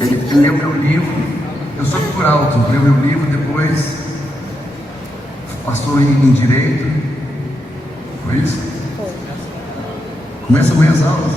Ele leu meu livro, eu sou por alto, leu meu livro, depois passou em Direito, foi isso? Começa amanhã as aulas?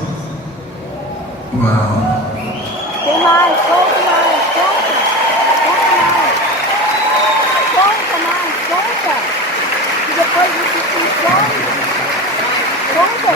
Uau! Tem mais, conta mais, conta mais, conta. E depois você se insere. Conta.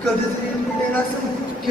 Que eu desejo liberação, que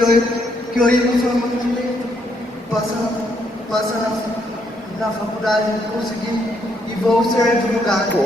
eu ia no seu direito, passar na faculdade, conseguir e vou ser advogado.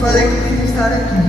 Falei que queria estar aqui.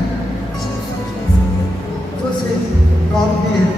Você, Paulo Vieira.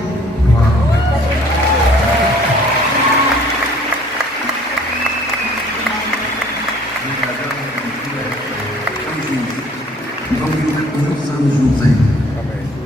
Vamos muitos anos juntos aí.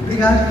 Obrigado.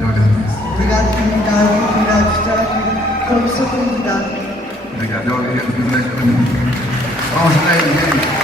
Eu agradeço. Obrigado por me dar a oportunidade de estar aqui como seu convidado. Obrigado, eu agradeço o privilégio para mim. Vamos lá, gente.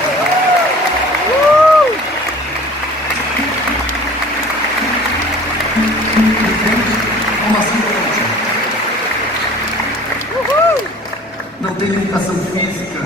Não tem limitação física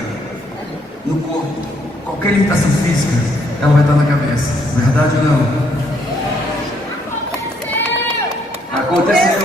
no corpo. Qualquer limitação física, ela vai estar na cabeça. Verdade ou não? Aconteceu.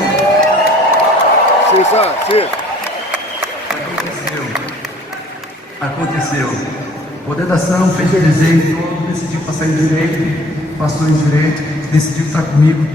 Aconteceu. O poder da ação fez direito, decidiu passar em direito, passou em direito, decidiu estar comigo,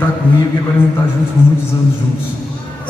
e agora vamos estar juntos por muitos anos juntos.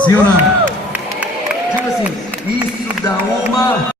Sim ou não? Diga assim, isso dá uma